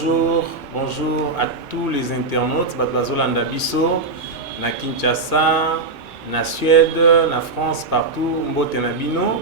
bonjour à tous les internautes. Bazolanda Biso, na Kinshasa, na Suède, na France, partout, mbote na bino.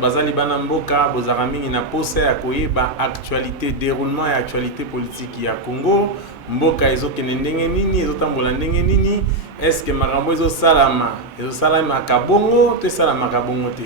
Bazali bana mboka, bozarami na pose ya koyeba actualité, déroulement et actualité politique ya Congo. Mboka ezokende ndenge nini, ezotambola ndenge nini. Est-ce que makambo ezosalama kabongo, to salama kabongo te.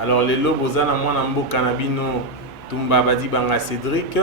Alors lelo bozana mwana mboka na bino Tumba Badi Banga Cédric.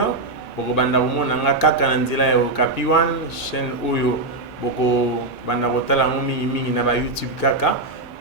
Boko banda komona nga kaka na nzela ya Okapi One chaîne oyo boko banda kotala mingi na ba YouTube kaka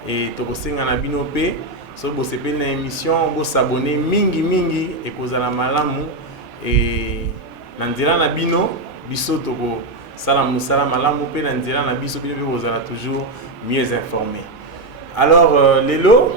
et tokosenga na bino pe so bo sepeli na émission bo s'abonner mingi et kozala malamu et na nzela na bino biso toko sala musala malamu pe na nzela na biso bino bozala toujours mieux informé. Alors lelo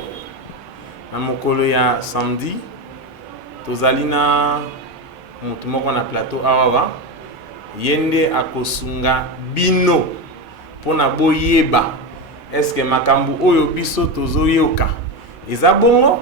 na mokolo ya samedi tozali na mutu moko na plateau awawa yende akosunga bino pona boyeba est-ce que makambu oyo biso tozoyoka eza bongo,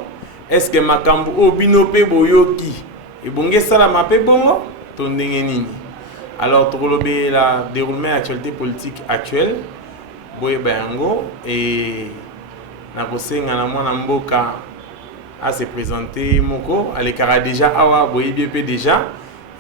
est-ce que makambu oyo bino pe boyoki ebonge salama pe bongo to ndenge nini. Alors tokolobe la déroulement actualité politique actuelle boyeba yango et na kosenga na mwana mboka à se présenter moko alekara déjà awa boyebi pe déjà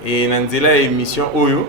et nanzela émission oyo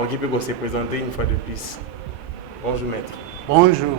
okipe ko se présenter une fois de plus. Bonjour maître. Bonjour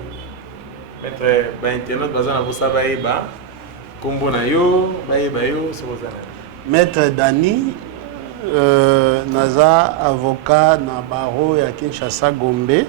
Maître, ba internet bazana ko sabayeba kombo na yo bayeba yo so bazana. Maître Dani naza avocat na barreau ya Kinshasa Gombe.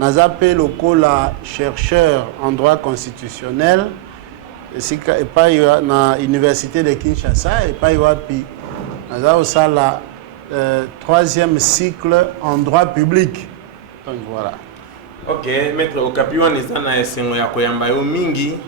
Naza pe lokola chercheur en droit constitutionnel et pas na université de Kinshasa et pas wapi naza osala troisième cycle en droit public. Donc voilà. OK, maître Okapi One ezana esengo ya koyamba yo mingi.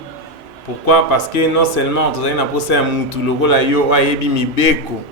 Pourquoi? Parce que non seulement tozali na posa ya mutu lokola yo ayebi mibeko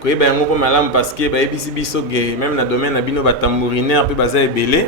koyeba yango po malamu parce que bayebisi biso ge même na domaine na bino batambourinaire pe baza ebele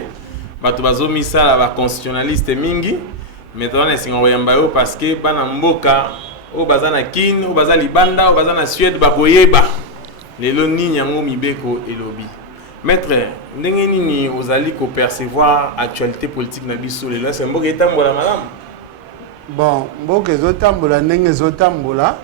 bato bazomisala ba constitutionnaliste mingi. Maintenant na esengo koyamba yo parce que bana mboka o baza na kin o baza libanda o baza na Suède bakoyeba lelo nini yango mibeko elobi. Maître, ndenge nini ozali ko percevoir actualité politique na biso lelo c'est mboka etambola malamu? Bon, mboka ezotambola ndenge ezotambola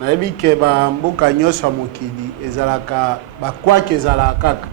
nayebi ke ba mboka nyonso ya mokili ezalaka bakwaki ezalaka kaka.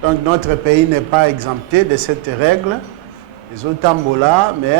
Donc notre pays n'est pas exempté de cette règle. Ezotambola, mais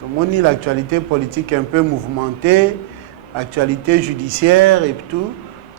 tout le monde dit l'actualité politique un peu mouvementée, l'actualité judiciaire et tout.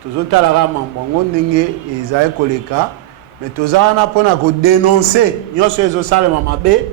Tout ça, mambongo ndenge ezaye koleka, mais tout ça on a pour na ko dénoncer. Nyonso ezosala mamabe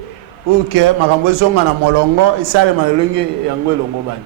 pour que makambo ezonga na molongo esale malonge yango elongo bani.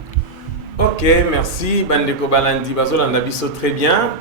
OK, merci bandeko balandi bazolanda biso très bien.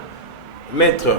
Maître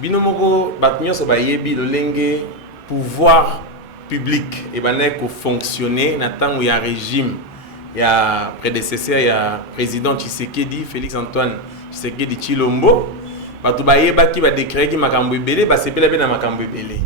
binomoko batnyonso bayebi lolenge pouvoir public et baneko fonctionner na tango ya régime ya prédécesseur ya président Tshisekedi Félix Antoine Tshisekedi Chilombo batu bayeba ki ba décret ki makambo ebele ba sepela be na makambo ebele.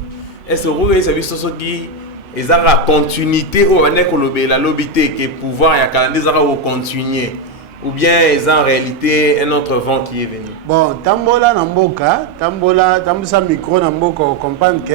Est-ce que ça biso soki ezara continuité o baneko lobela lobité que pouvoir ya calendrier ezara o continuer ou bien est en réalité un autre vent qui est venu. Bon, tambola na mboka, tambusa micro na mboka on comprendre que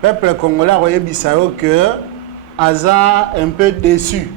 peuple congolais a que Aza un peu déçu.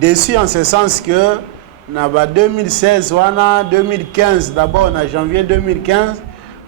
Déçu en ce sens que na 2016 wana 2015 d'abord en janvier 2015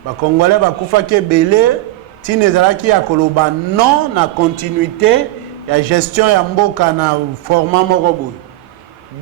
ba congolais ba kufa ke belé tinezala ki ya koloba non na continuité ya gestion ya mboka na format moko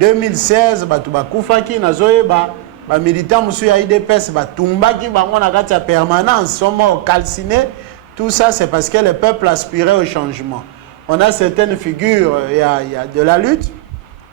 2016 batu ba kufa ki nazoyeba ba militant musu ya IDPS ba tumbaki bango na kati ya permanence somo calciné. Tout ça, c'est parce que le peuple aspirait au changement. On a certaines figures, il y a de la lutte,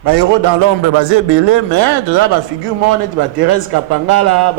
bah, héros dans l'ombre, basé belé, mais tout ça, bah, figure, moi, on est, bah, Thérèse Kapangala,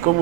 comme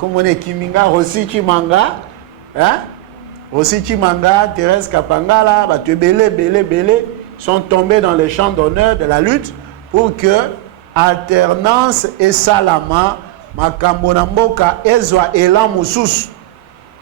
on est Kiminga, Rossi Chimanga, hein? Rossi Chimanga, Thérèse Kapangala, bah, tu es belé, sont tombés dans les champs d'honneur de la lutte pour que alternance et salama makambo na mboka ezwa elan mususu.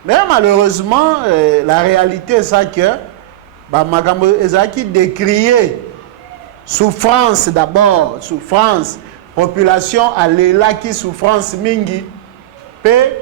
Mais malheureusement la réalité c'est que ba makambo ezaki décrié souffrance d'abord, souffrance, population alela qui souffrance mingi, pe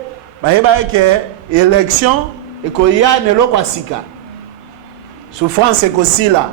bayeba que élection et koya nelo kwasika. Souffrance est aussi là.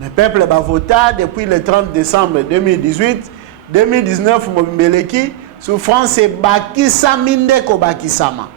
Le peuple va voter depuis le 30 décembre 2018, 2019 Mbeleki, souffrance est bakisa minde ko bakisama.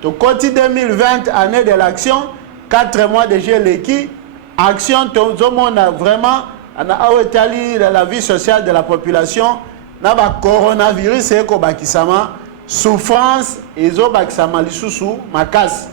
To côté 2020 année de l'action, 4 mois de geleki, action tout le monde a vraiment la vie sociale de la population, na ba coronavirus et ko bakisama, souffrance et zo bakisama lisusu makas.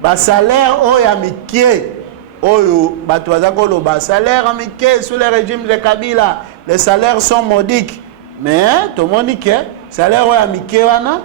Ba salaire o ya mikie oyo batwaza kolo ba salaire mikie sous le régime de Kabila, les salaires sont modiques, mais tout le monde dit que salaire o ya mikie wana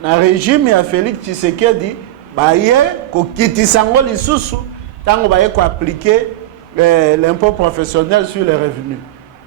na régime ya Félix Tshisekedi ba ye ko kitisango lisusu tango ba ye ko appliquer l'impôt professionnel sur les revenus.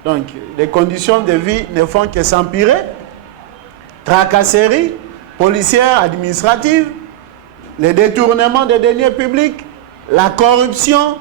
Donc les conditions de vie ne font que s'empirer. Tracasseries policières, administratives, les détournements des deniers publics, la corruption.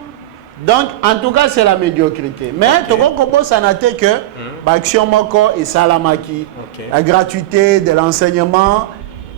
Donc, en tout cas, c'est la médiocrité. Mais, tout le monde ça n'a été que l'action Moko et Salamaki, la gratuité de l'enseignement,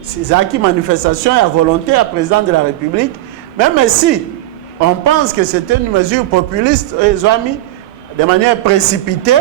ces acquis manifestations et la volonté à président de la République. Même si on pense que c'était une mesure populiste, ils ont mis de manière précipitée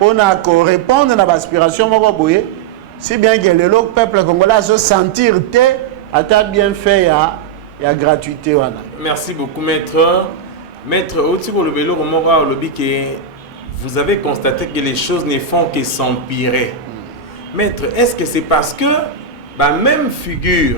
pour répondre à l'aspiration Moko Bouye, si bien que le peuple congolais se sentir à bien fait et à gratuité. Merci beaucoup, maître. Maître, vous avez constaté que les choses ne font que s'empirer. Maître, est-ce que c'est parce que la même figure,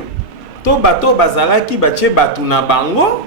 to bato bazalaki bache batuna bango,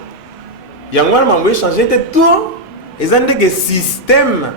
yangwa mambo changer tout, ils ont des systèmes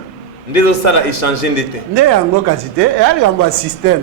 de ça échanger ndete. Ne yango kasite, et ali yango système.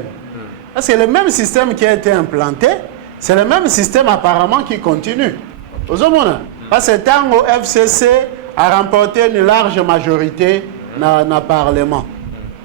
Parce que le même système qui a été implanté, c'est le même système apparemment qui continue. Parce que Tango FCC a remporté une large majorité dans le Parlement.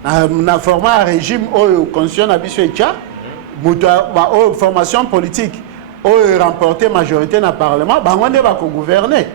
On a formé un régime où constitution formation politique où a remporté majorité dans le Parlement, on va gouverner.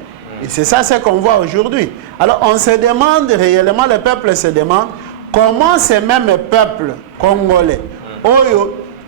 Et c'est ça ce qu'on voit aujourd'hui. Alors on se demande réellement, le peuple se demande comment ces mêmes peuples congolais,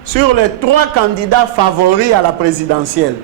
sur les 3 candidats favoris à la présidentielle,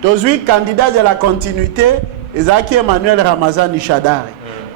18 candidats de la continuité, Ezaki Emmanuel Ramazani Shadari.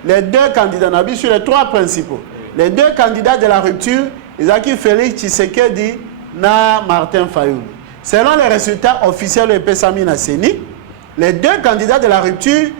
Les 2 candidats, sur les 3 principaux. Les 2 candidats de la rupture, Ezaki Félix Tshisekedi na Martin Fayoulou. Selon les résultats officiels de Pesami Nasseni, les 2 candidats de la rupture,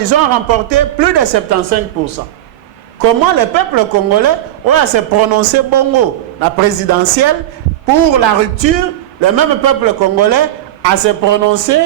ils ont remporté plus de 75%. Comment le peuple congolais a se prononcé bongo la présidentielle pour la rupture, le même peuple congolais a se prononcé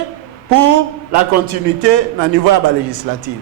pour la continuité au niveau de la législative.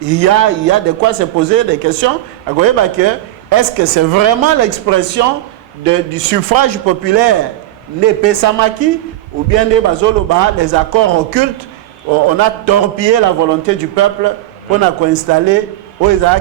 Il y a de quoi se poser des questions. Est-ce que c'est vraiment l'expression du suffrage populaire des Pesamaki ou bien des Bazoloba, les accords occultes? On a torpillé la volonté du peuple pour installer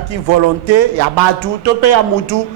qui volonté, il y a Batu, Topé à Moutou,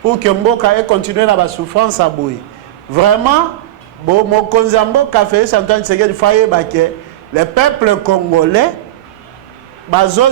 pour que Mboka ait continué la souffrance à Bouy. Vraiment, mon Konzambo Café, le peuple congolais,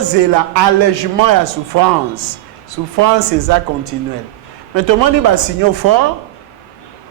c'est l'allègement et la souffrance. Souffrance, c'est ça continuelle. Mais tout le monde dit un signal fort,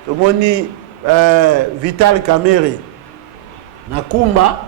tout le monde dit Vital Kamere, Nakumba,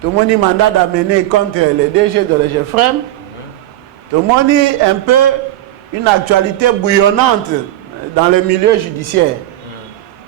tout le monde dit mandat d'amener contre les DG de l'EGFREM. Tout le monde dit un peu une actualité bouillonnante dans le milieu judiciaire.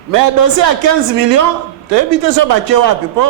Mais dossier à 15 millions, tu as évité ce bâtiment à Pipo.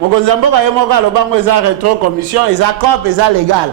Mon Gonzambo, quand il y a un rétro-commission, ils accordent, ils sont légal.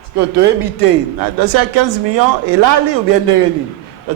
Parce que tu as évité. Dossier à 15 millions, et là, il ou bien de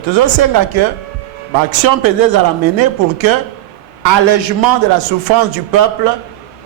tu sais que l'action peut être menée pour que allègement de la souffrance du peuple,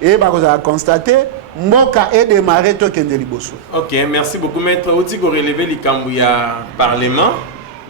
et vous avez constaté, Moka est démarré tout Kendeliboso. Ok, merci beaucoup, maître. Aussi, vous relevez le Kambouya Parlement.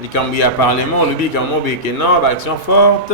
Le Kambouya Parlement, on oublie comment non, action forte,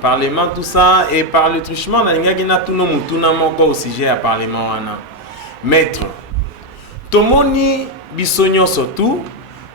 Parlement, tout ça, et par le truchement, on a tout le monde au sujet à Parlement. Maître, Tomoni Bissogno surtout,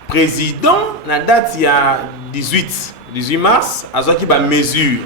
président, la date il y a 18 mars, à ce qui va mesure.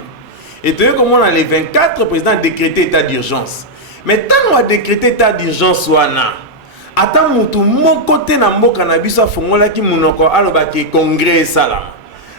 Et tu vois comment on a les 24 présidents décrété état d'urgence. Mais tant qu'on a décrété état d'urgence, ata mutu moko te na mboka na biso afongolaki munoko alobaki congrès salama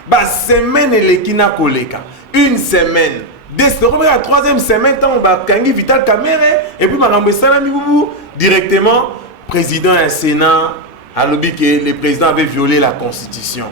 ba semaine eleki na koleka une semaine deux semaines la troisième semaine tant ba kangi Vital Kamerhe et puis makambo salami bubu directement président et sénat alobi que le président avait violé la constitution.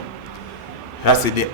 Là c'est de 1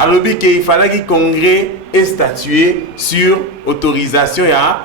alobi qu'il fallait que congrès ait statué sur autorisation à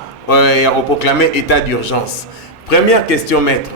proclamer état d'urgence. Première question, maître.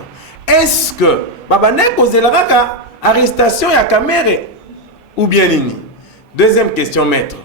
Est-ce que Babane Kozelaka arrestation ya Kamerhe ou bien nini? Deuxième question, maître.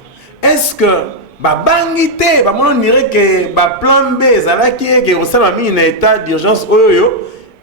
Est-ce que Babangite, on dirait que plan B, Zalaki, que vous savez, un état d'urgence,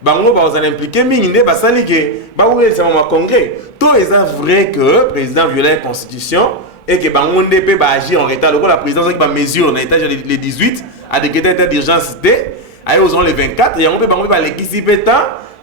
bango ba ozana impliqué mingi ba sali que ba oule c'est mon congrès tout est vrai que président violait la constitution et que bango ndepé ba agir en retard le la présidence qui ba mesure na étage les 18 a décrété état d'urgence té ayo aux les 24 et on peut bango ba l'équipe temps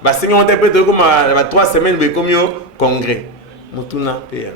ba signer on interprète comme 3 semaines be comme yo congrès mutuna père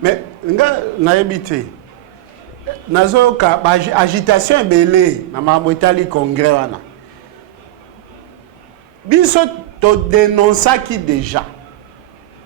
mais nga na habité nazo ka agitation ebele na mabotali congrès wana biso to dénoncer qui déjà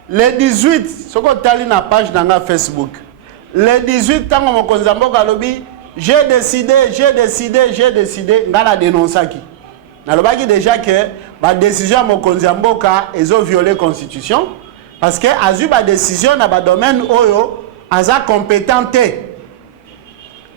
le 18 ce qu'on tali na page dans la Facebook le 18 tant mon konzamboka lobi j'ai décidé ngala dénoncer qui na lobaki déjà que ba décision mon konzamboka ezo violer constitution parce que azu ba décision na ba domaine oyo aza compétenté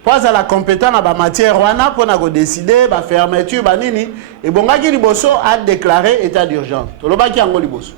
Pas à la compétence dans la matière wana pour nous décider la fermeture banini et bongaki liboso a déclaré état d'urgence. Tolobaki ango liboso.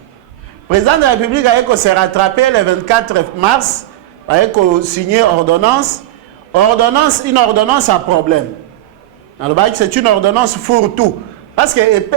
Président de la République a s'est rattrapé le 24 mars a signé ordonnance. Une ordonnance à problème. C'est une ordonnance pour tout parce que et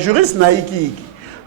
juriste naiki.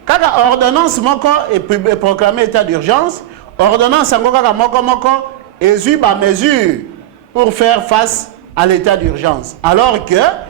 Quand ordonnance moko est proclamé état d'urgence, ordonnance ango kaka moko et ma mesure pour faire face à l'état d'urgence. Alors que la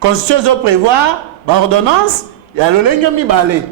Constitution prévoit l'ordonnance, il y a le Lengomi Balé,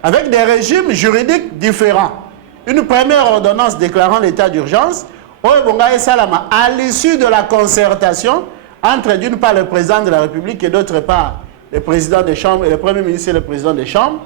avec des régimes juridiques différents. Une première ordonnance déclarant l'état d'urgence, à l'issue de la concertation entre d'une part le président de la République et d'autre part le président des chambres et le premier ministre et le président des chambres,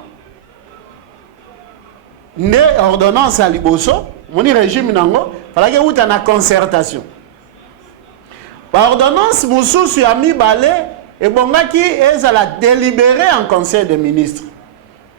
né ordonnance à Liboso, mon régime nango, fallait que y ait une concertation. Par ordonnance, Moussou sur Ami Balé et Bongaki est à la délibérer en conseil des ministres.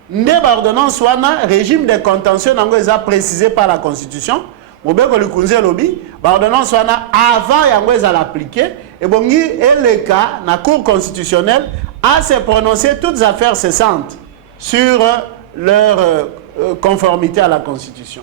Né par ordonnance, wana régime de contention nango est précisé par la constitution. Mobeko Lukunze Lobby, par ordonnance wana avant yango est à l'appliquer et bongi est le cas na cour constitutionnelle à se prononcer toutes les affaires cessantes sur leur conformité à la constitution.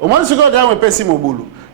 Au moins, ce qu'on a fait, le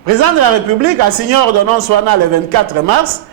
président de la République a signé l'ordonnance le 24 mars,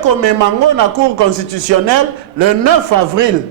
comme mango na cour constitutionnelle le 9 avril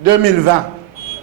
2020.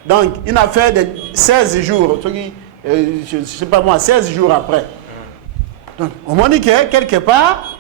Donc, il a fait de 16 jours, je ne sais pas moi, 16 jours après. Donc, on m'a dit que quelque part,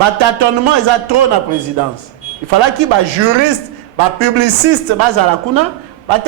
le tâtonnement est trop dans la présidence. Il fallait qu'il y ait des juristes, des publicistes, des alakuna, parce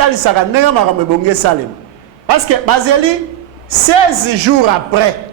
que Bazeli, 16 jours après,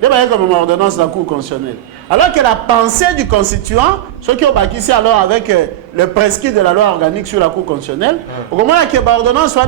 il y a comme une ordonnance de la Cour constitutionnelle. Alors que la pensée du constituant, ceux qui ont bâti alors avec le prescrit de la loi organique sur la Cour constitutionnelle, au moment où l'ordonnance soit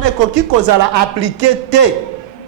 appliquée,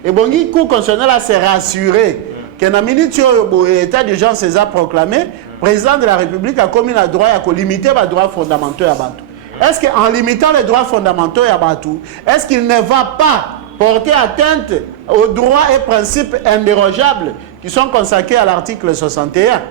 et bon, la Cour constitutionnelle s'est rassurée que dans la minute où l'état d'urgence est proclamé, le président de la République a commis le droit à limiter les droits fondamentaux à Batou. Est-ce qu'en limitant les droits fondamentaux à Batou, est-ce qu'il ne va pas porter atteinte aux droits et principes indérogeables qui sont consacrés à l'article 61?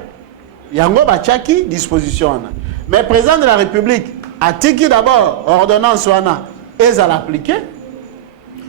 Yango Bachaki, disposition. Mais le président de la République a tiki d'abord ordonnance et à l'appliquer.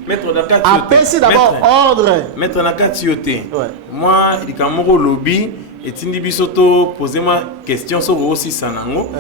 Maître Naka Tioté. D'abord ordre. Maître Naka Tioté. Moi, il y a un lobby et Tindi Bisoto posez-moi question sur aussi Sanango.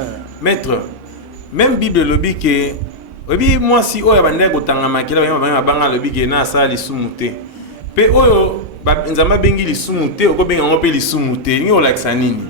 Maître, même Bible lobby que oui, moi si oya bande gotanga makila ba banga lobby que na sa li sumute. Pe oyo nzamba bengi li sumute oko benga ngo pe li sumute ni olakisa nini?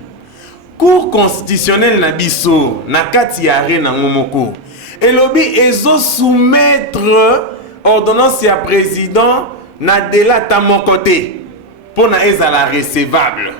Cour constitutionnelle na biso na kati ya re na ngomoko. Et lobby ezo soumettre ordonnance ya président na délai à mon côté pour na ezala recevable.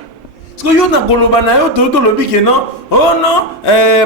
Parce que yo na golobana yo to lobby que non. Oh non,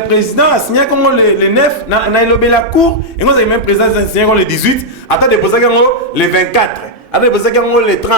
président a signé comme le 9 na lobby la cour et moi c'est même président a signé comme le 18, attends déposer comme le 24, attends déposer comme le 30.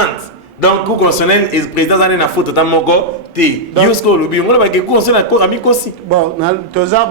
Donc cour constitutionnel et président a na faute totalement té. Yo ce que lobby on va que cour constitutionnel cour ami aussi. Bon, toza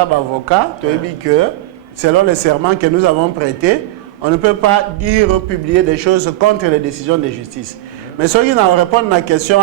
avocat, tu dis que selon les serments que nous avons prêtés, on ne peut pas dire ou publier des choses contre les décisions de justice. Mais ce qui nous répond à la question,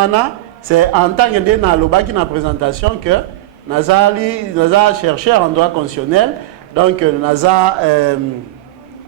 c'est en tant que dans la présentation que Naza chercheur en droit constitutionnel, donc Naza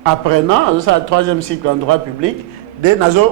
apprenant, c'est le 3e cycle en droit public,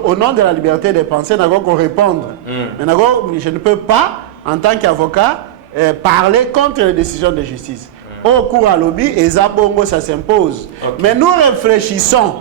au nom de la liberté de penser, nous avons répondre. Mais je ne peux pas, en tant qu'avocat, parler contre les décisions de justice. Au cours à lobby, et Zabongo, ça s'impose. Okay. Mais nous réfléchissons.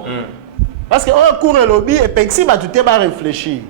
Parce que au cours à lobby, et Pexi va tout réfléchir.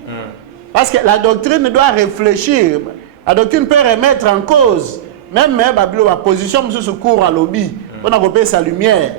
Parce que la doctrine doit réfléchir. La doctrine peut remettre en cause. Même la position sur ce cours à lobby, on a repéré sa lumière.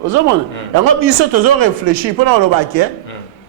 Vous savez, on a toujours réfléchi. Pour nous,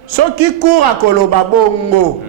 ceux qui courent à Koloba Bongo,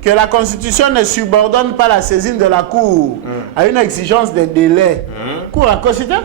que la Constitution ne subordonne pas la saisine de la Cour à une exigence de délai. Cour à Constitution.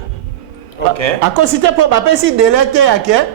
À Constitution, pour si délai est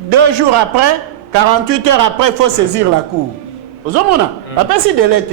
2 jours après, 48 heures après, il faut saisir la Cour. Vous avez si délai.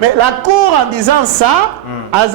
Mais la Cour, en disant ça, a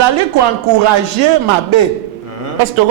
encourager ma baie. Parce que le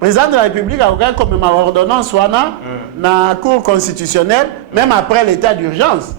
président de la République a comme ma ordonnance dans la Cour constitutionnelle, même après l'état d'urgence.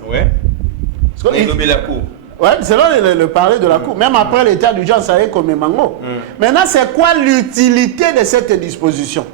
La cour. Oui, selon le parler de la cour. Même après l'état d'urgence, ça y est comme mango. Maintenant, c'est quoi l'utilité de cette disposition?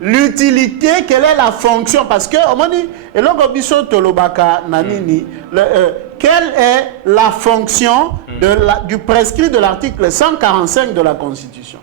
L'utilité, quelle est la fonction? Parce que, on m'a dit, et là, quelle est la fonction du prescrit de l'article 145 de la Constitution?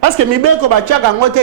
Parce que Mibeko Bachak Angote,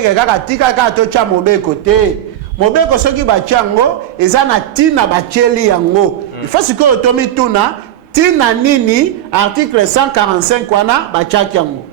Tika Tocha Mobeko Te. Mobeko soki bachango ezana tina bacheli yango. Il faut que otomi tuna tina nini article 145 wana bachaki yango.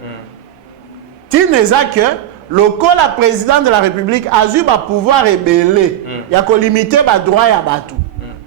Tina ezake lokola président de la République a eu ba pouvoir rebelle. Ya ko limiter ba droit ya batu.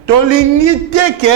To limiter que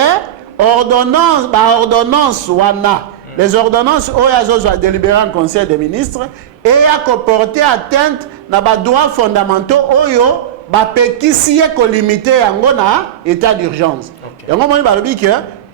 ordonnance wana. Les ordonnances oyazo soit délibérées en conseil des ministres et a porter atteinte na ba droits fondamentaux oyo ba pekisi ko limiter yango na état d'urgence. Yango moni ba lobi que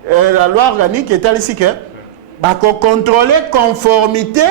la loi organique est ici que ba ko contrôler conformité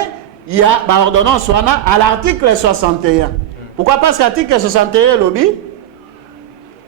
il y a ba ordonnance wana à l'article 61. Pourquoi? Parce que l'article 61 lobby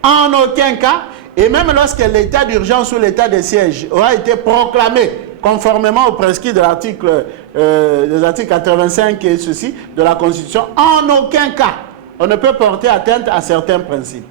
en aucun cas et même lorsque l'état d'urgence ou l'état de siège aura été proclamé conformément au prescrit de l'article des articles 85 et ceci de la Constitution, en aucun cas on ne peut porter atteinte à certains principes.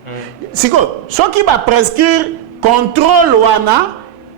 C'est quoi? Ce qui va prescrire contrôle wana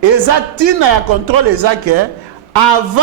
exactina ya contrôle exact avant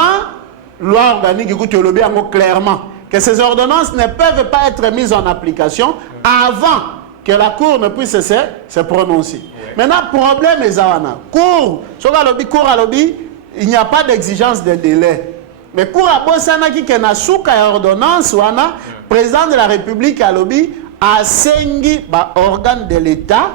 loi organique écoute le bien clairement que ces ordonnances ne peuvent pas être mises en application avant que la Cour ne puisse se prononcer. Maintenant problème est wana Cour à lobby il n'y a pas d'exigence de délai. Mais pour Abosana qui est na souka ordonnance wana président de la République à lobby a sengi ba organe de l'État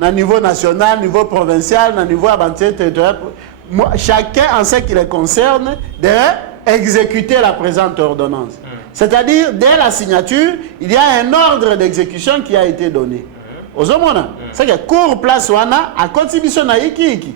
na niveau national, niveau provincial, na niveau territorial, chacun en ce qui les concerne de exécuter la présente ordonnance. C'est-à-dire dès la signature, il y a un ordre d'exécution qui a été donné. Ozomona, c'est que cour place wana a contribution na iki.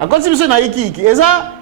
A contribution na iki. Et ça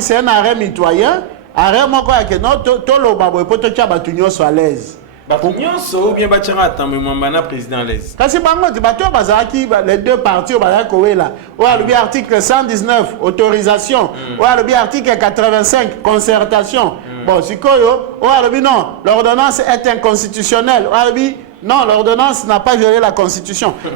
c'est un arrêt mitoyen, arrêt moko ya que non to lo babo poto cha batunyo so à l'aise. Batunyo so ou bien batira tamemo bana président l'aise. Kasi bango ti bato bazaki les deux parties au bazaki là. Ou le article 119 autorisation, ou le article 85 concertation. Bon, sikoyo, ou le non, l'ordonnance est inconstitutionnelle. Ou le non, l'ordonnance n'a pas violé la Constitution.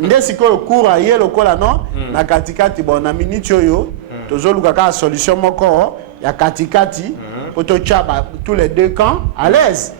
Ndé sikoyo cour a yé lokola non, na katikati bon na minitio yo. Toujours la solution moko ya katikati pour tous les deux camps à l'aise.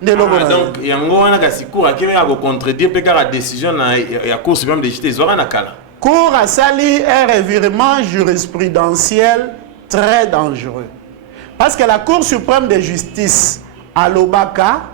Donc yango wana kasi cour akeme ya contredire pe la décision ya Cour suprême de justice zora nakala. Cour a sali un revirement jurisprudentiel très dangereux. Parce que la Cour suprême de justice à l'Obaka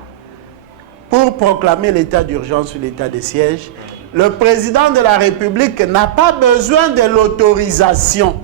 pour proclamer l'état d'urgence ou l'état de siège le président de la République n'a pas besoin de l'autorisation.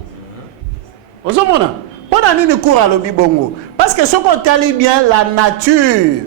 Vous comprenez? Parce que ce qu'on t'a bien la nature,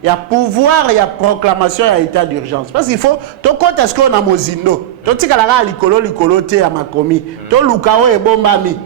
il y a pouvoir, il y a proclamation, il y a état d'urgence. Parce qu'il faut, tu comptes est-ce qu'on a mozindo, tu sais qu'à la likolo te à ma commis, tu lukao et bombami.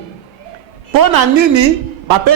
Pour Nini,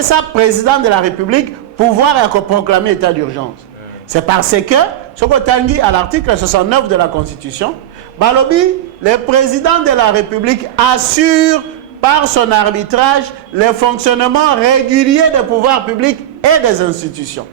ça président de la République, pouvoir et proclamer état d'urgence. C'est parce que, ce qu'on t'a dit à l'article 69 de la Constitution, Balobi, le président de la République assure par son arbitrage le fonctionnement régulier des pouvoirs publics et des institutions.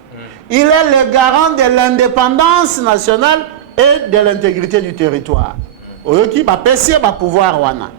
Il est le garant de l'indépendance nationale et de l'intégrité du territoire. Oyoki va passer va pouvoir wana.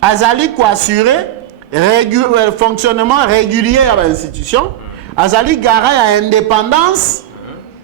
Azali ko assurer le fonctionnement régulier de l'institution. Azali garant à indépendance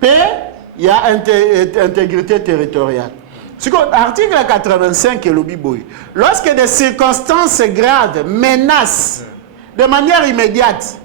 et il y a intégrité territoriale. Article 85 est l'obiboy. Lorsque des circonstances graves menacent de manière immédiate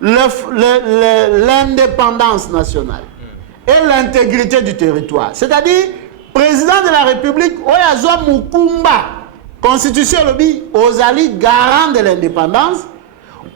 l'indépendance nationale et l'intégrité du territoire, c'est-à-dire président de la République, Oyazo Mukumba, Constitution l'obi, Ozali garant de l'indépendance,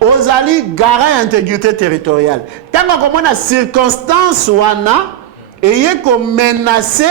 Ozali garant intégrité territoriale. Tant qu'on a circonstance wana, et qu'on menacer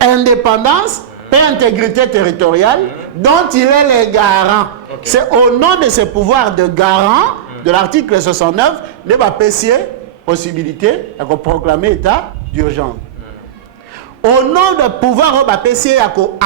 indépendance et intégrité territoriale dont il est le garant. C'est au nom de ce pouvoir de garant de l'article 69 de la possibilité de proclamer état d'urgence. Au nom de pouvoir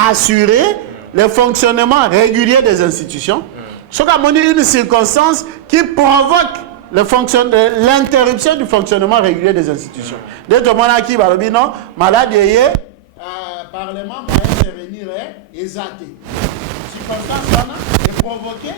assurer le fonctionnement régulier des institutions, ce qui a une circonstance qui provoque l'interruption du fonctionnement régulier des institutions. Dès que mon qui va le non, malade Parlement va intervenir et exalter. Circonstance de provoquer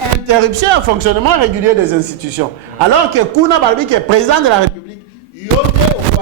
interruption au fonctionnement régulier des institutions. Alors que Kuna Balbi, qui est président de la République, il doit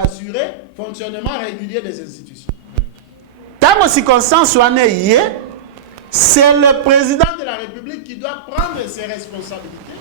assurer le fonctionnement régulier des institutions. Tant que circonstance c'est le président de la République qui doit prendre ses responsabilités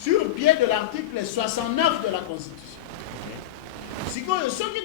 sur le pied de l'article 69 de la Constitution. Ce qui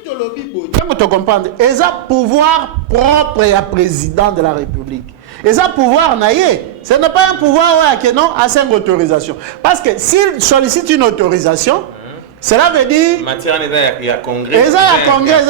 te lobby, tu comprends, ils ont pouvoir propre à président de la République. Ils ont pouvoir naïe. Ce n'est pas un pouvoir qui non à 5 autorisations. Parce que s'il sollicite une autorisation, cela veut dire. Il y a congrès. Il y a congrès,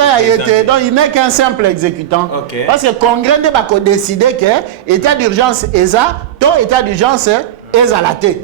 donc il n'est qu'un simple exécutant. Okay. Parce que le congrès n'a pas décidé que l'état d'urgence est là, tout état d'urgence est à la tête.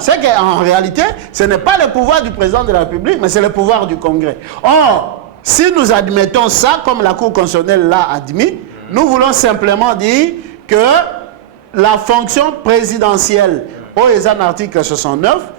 C'est qu'en réalité, ce n'est pas le pouvoir du président de la République, mais c'est le pouvoir du Congrès. Or, si nous admettons ça, comme la Cour constitutionnelle l'a admis, nous voulons simplement dire que la fonction présidentielle, au article 69,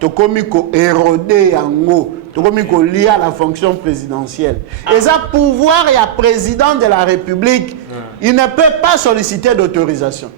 tokomiko érodé en haut, tokomiko lié à la fonction présidentielle. Et ça, pouvoir et à président de la République, il ne peut pas solliciter d'autorisation.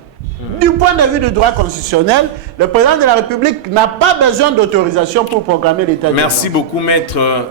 Du point de vue du droit constitutionnel, le président de la République n'a pas besoin d'autorisation pour proclamer l'état d'urgence. Merci beaucoup, maître.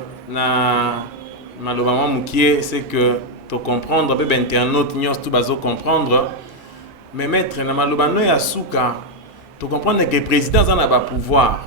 Malheureusement, c'est que tu comprends, internaute, tu vas comprendre. Mais maître, malheureusement, tu comprends que le président a pas pouvoir.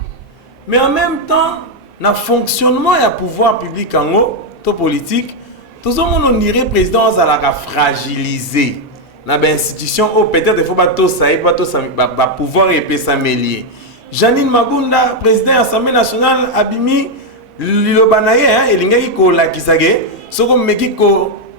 Mais en même temps, le fonctionnement et le pouvoir public en haut, politique, tout le monde dirait que le président a fragilisé. Dans l'institution, peut-être qu'il faut pas pouvoir et s'amélier. Janine Magunda, président de l'Assemblée nationale, Abimi, Lilobanaye, et l'ingénieur qui l'a kisagé, ce qu'on me dit que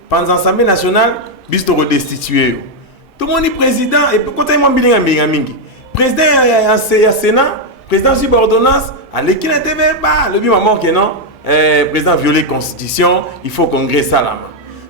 pendant l'Assemblée nationale, bis de redestituer. Tout le monde est président, et quand il y a un président à Sénat, président sur ordonnance, à l'équipe de TV, le but maman que non, président violé la Constitution, il faut congrès ça là.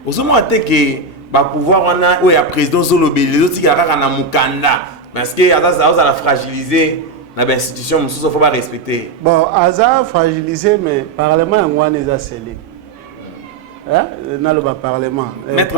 Au moment que pouvoir on a oui, président Zolobi, les autres qui ont un mukanda, parce que ça a fragilisé l'institution, il faut pas respecter. Bon, ça a fragilisé, mais le Parlement est scellé. Hein? Dans le Parlement. Maître,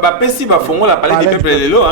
Bapessi va faire la palais du peuple et l'eau.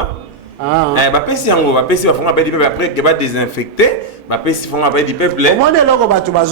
Bapessi en gros, Bapessi va faire la palais du peuple après qu'il va désinfecter. Bapessi va faire la palais du peuple. Comment est-ce que tu vas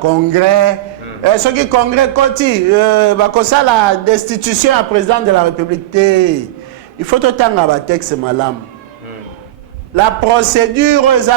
congrès? Ce qui est congrès, c'est la destitution à président de la République. Il faut tout le temps avoir un texte malam. La procédure de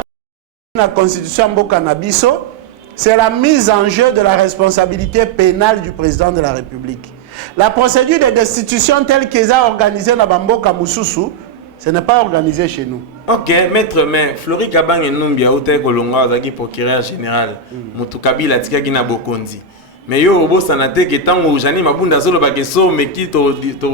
la Constitution Bokanabiso, c'est la mise en jeu de la responsabilité pénale du président de la République. La procédure de destitution telle qu'ils ont organisée dans Bamboka Moussousou, ce n'est pas organisé chez nous. Ok, maître, mais Flori Kabang et Numbia, ou tel Kolonga, Zaki procureur général, Moutou la Tika Gina Bokonzi. Mais yo, Obo Sanate, qui est en Jani Mabunda Zolo Bakeso, mais qui te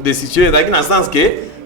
destitué, dans le sens que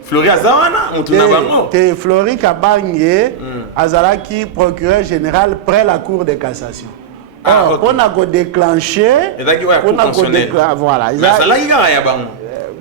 Flori Azawana, Moutou Nabango. Flori Kabang Azalaki, procureur général, près la Cour de cassation. On a déclenché. On a déclenché. Voilà.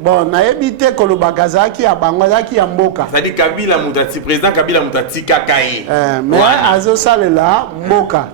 Bon, na évité que le bagazaki a bangazaki a mboka. Ça dit Kabila Moutati, président Kabila Moutati Kakaye. Mais azo sale là mboka.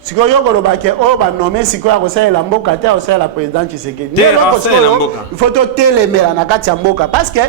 Si ko yoko le baké o ba nommé si ko a resé la mboka té o la président Tshisekedi. Il faut te téléméla na kati ya mboka parce que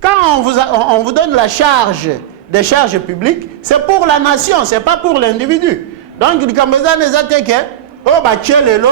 quand on vous donne la charge des charges publiques, c'est pour la nation, c'est pas pour l'individu. Donc il kambeza nezate ke o ba tchelelo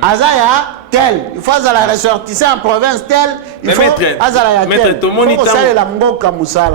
azaya tel, il faut la ressortir en province tel, il faut azala tel.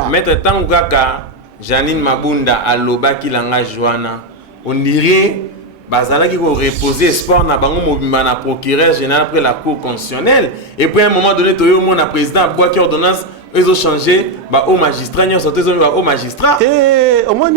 Maître Tangaka, Janine Mabunda alobaki langa Joana, on dirait bazala qui reposer espoir na bango mobimba na procureur général après la cour constitutionnelle et puis à un moment donné toyo mon président bois qui ordonnance ils ont changé bah au magistrat ils ont sorti au magistrat et au moins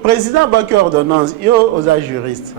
président bois qui ordonnance yo aux juristes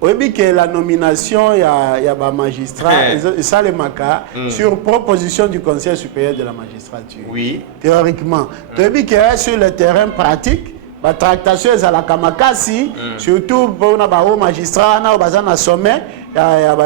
oui bien que la nomination il y a ba magistrat ça les maka sur proposition du conseil supérieur de la magistrature oui théoriquement tu bien que sur le terrain pratique la tractation est à la Kamakasi, surtout pour les magistrats, on a sommet, il y a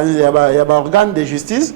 un organe de justice,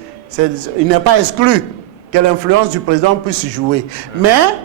il n'est pas exclu que l'influence du président puisse jouer. Mais,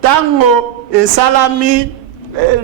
Tango et Salami,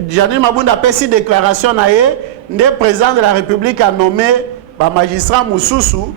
Janine Mabunda a fait une déclaration, le président de la République a nommé le magistrat Moussoussou.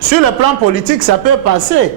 Sur le plan politique, ça peut passer.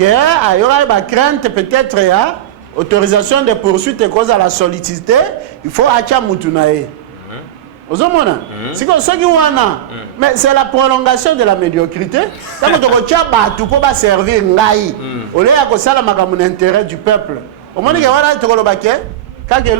Il y aura une crainte peut-être autorisation de poursuite et cause à la sollicité, il faut acha mutunae. Mais c'est la prolongation de la médiocrité. Quand tu peux servir ngai, au lieu de ça l'intérêt du peuple. Au moment où tu as baké, quand tu as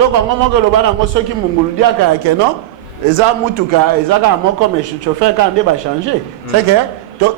chauffeur quand on va changer. C'est que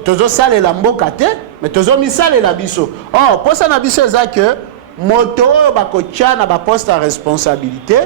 tozo sale la mboka te mais tozo misale la biso. Oh, pour ça na biso ça que moto ba kocha na ba poste à responsabilité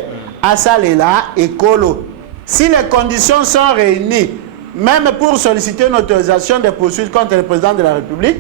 à sale la écolo. Si les conditions sont réunies, même pour solliciter une autorisation de poursuite contre le président de la République,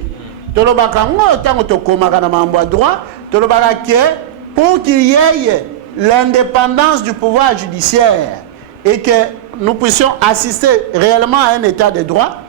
tolobaka ngo tango to komaka na mambo droit, tolobaka que pour qu'il y ait l'indépendance du pouvoir judiciaire et que nous puissions assister réellement à un état de droit,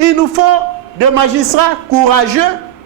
il nous faut des magistrats courageux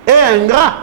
et ingrats.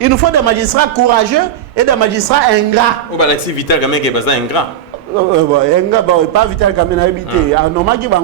Il nous faut des magistrats courageux et des magistrats ingrats. Ou Alexis Vital Kamé qui est pas ingrat. Pas Vital Kamé n'a habité.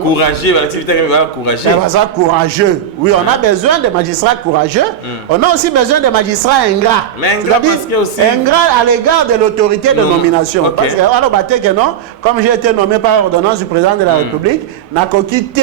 Courageux, Alexis Vital Kamé va courageux. Courageux. Oui, on a besoin de magistrats courageux. On a aussi besoin de magistrats ingrats. Mais ingrats parce que aussi ingrats à l'égard de l'autorité de nomination. Parce que non, comme j'ai été nommé par ordonnance du président de la République, n'a qu'à quitter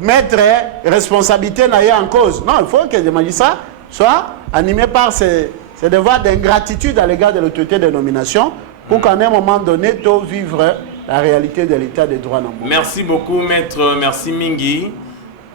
mettre responsabilité en cause. Non, il faut que les magistrats soient animés par ces devoirs d'ingratitude à l'égard de l'autorité de nomination pour qu'à un moment donné, tout vivre la réalité de l'état de droit. Merci beaucoup, maître. Merci Mingi.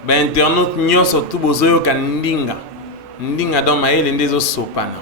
Ben internaute nyo surtout bozoyo kandinga. Ndinga dans maël ndezo sopana.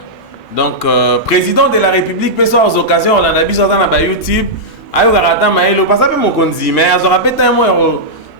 Donc président de la République peut aux occasions on a vu sur na YouTube. Ayo garata maël pas ça mon konzi mais azora péta moi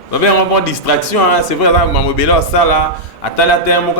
vous avez une bonne distraction, hein? C'est vrai, là, je ça là, à tel terme,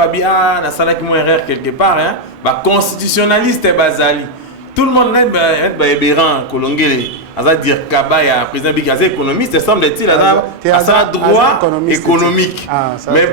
na sala qui m'a erreur quelque part, hein? Bah constitutionnaliste bazali. Tout le monde est Béran, Kolongé, à dire Kabaya, président Bikazé, économiste, semble-t-il, à ça droit économique. Mais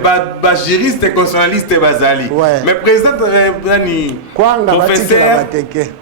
juriste et constitutionnaliste bazali. Mais président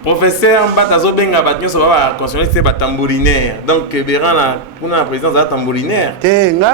professeur Mbatazo Benga Batnyo Soba, constitutionnaliste tambourinaire. Donc Béran, pour la présidence, c'est tambourinaire.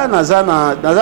Naza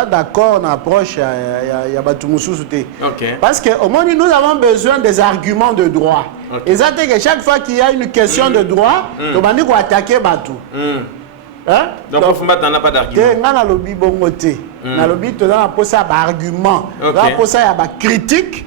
d'accord, on approche, il y a Batumusu. Parce qu'au moins, nous avons besoin des arguments de droit. Et ça, c'est que chaque fois qu'il y a une question de droit, on va attaquer Batou. Donc, il n'y a pas d'argument. On a lobby bongoté. On a lobby, on a posé un argument. On a posé un critique,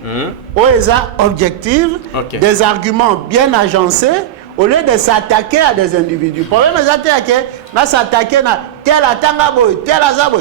objectif, des arguments bien agencés, au lieu de s'attaquer à des individus. Le problème, c'est que s'attaquer à tel atanga boy, tel azabo,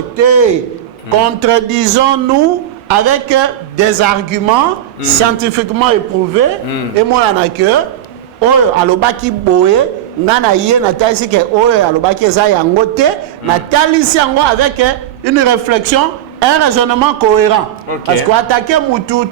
contredisons-nous avec des arguments scientifiquement éprouvés et moi on a que oyo alobaki boye ngana ye na talisi ke oyo alobaki eza yango te na talisi yango avec une réflexion, un raisonnement cohérent. Parce qu'on attaque tout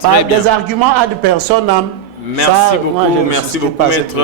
par des arguments à des personnes. Merci beaucoup, maître.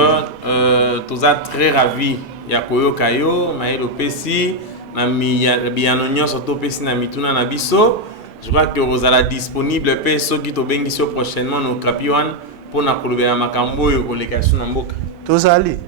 Tous êtes très ravis. Yakoyo Kayo, Maël Opesi, Nami Bianonyo Soto Pesi Namituna Nabiso. Je crois que vous allez disponible Peso qui to bengi prochainement au Kapiwan pour na kolobela makambo yo kolekation na mboka. Tous allez.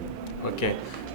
OK.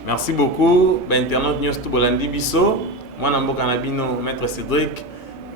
Merci beaucoup. Internaute News to Bolandi Biso. Moi na mboka na bino maître Cédric,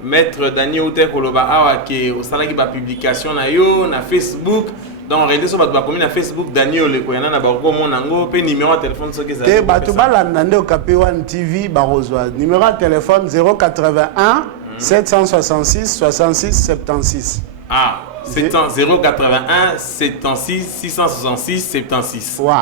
maître Daniel Oute koloba awa ke au salaki ba publication na yo na Facebook. Donc regardez sur votre commune à Facebook Daniel le koyana na ba ko monango pe numéro de téléphone soki za. Te batu balanda nde au Kapiwan TV barozwa. Numéro de téléphone 081 766 66 76. Ah, 081 76 666 76. Wow.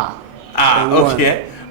Ah, OK.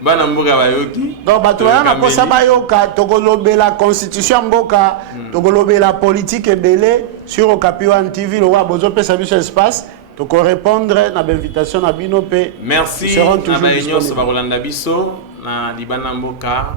Bana mboka bayoki. Donc batu bana posa bayoka tokolobe la constitution mboka, tokolobe la politique ebele sur Okapiwan TV le wa bozo pe service espace toko répondre na invitation na bino pe. Merci. Na réunion so bakolanda biso na libana mboka.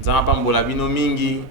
Nzama pambola bino mingi.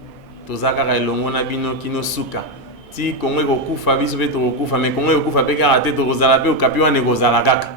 Tozaka ka elongo na bino kino suka. Ti Kongo kokufa biso pe tokufa mais Kongo kokufa pe kaka te tokozala pe Okapiwan ekozala kaka.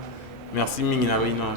Merci mingi na bino.